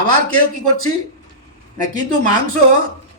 আবার কেউ কি করছি না, কিন্তু মাংস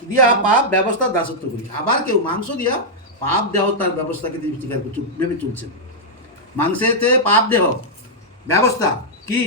দিয়া পাপ ব্যবস্থার দাসত্ব করি। আবার কেউ মাংস দিয়া পাপ দেহ তার ব্যবস্থাকে তিনি স্বীকার করছে, ভেবে চলছেন। মাংসেতে পাপ দেহ ব্যবস্থা কি,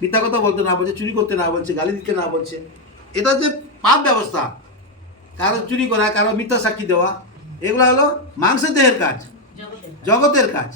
মিথ্যা কথা বলতে না বলছে, চুরি করতে না বলছে, গালি দিতে না বলছে, এটা যে পাপ ব্যবস্থা, কারো চুরি করা, কারো মিথ্যা সাক্ষী দেওয়া, এগুলো হলো মাংসের দেহের কাজ, জগতের কাজ।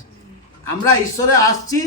আমরা ঈশ্বরে আসছি,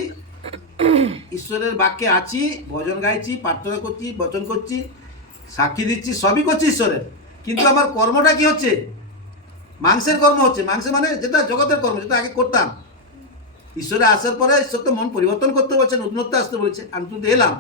ঈশ্বরের বাক্যে আছি, ভজন গাইছি, প্রার্থনা করছি, বচন করছি, সাক্ষী দিচ্ছি, সবই করছি ঈশ্বরের। কিন্তু আমার কর্মটা কি হচ্ছে? মাংসের কর্ম হচ্ছে। মাংসের মানে যেটা জগতের কর্ম, যেটা আগে করতাম। ঈশ্বরে আসার পরে ঈশ্বর তো মন পরিবর্তন করতে বলছে, নতুনত্ব আসতে বলেছে। আমি কিন্তু এলাম,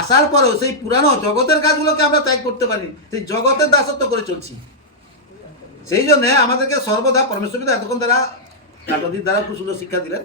আসার পরেও সেই পুরানো জগতের কাজগুলোকে আমরা ত্যাগ করতে পারি, সেই জগতের দাসত্ব করে চলছি। সেই জন্যে আমাদেরকে সর্বদা পরমেশ্বর পিতা এতক্ষণ দ্বারা কাটদির দ্বারা খুব সুন্দর শিক্ষা দিলেন।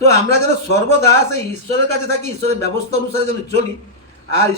তো আমরা যেন সর্বদা সেই ঈশ্বরের কাছে থাকি, ঈশ্বরের ব্যবস্থা অনুসারে যেন চলি, আর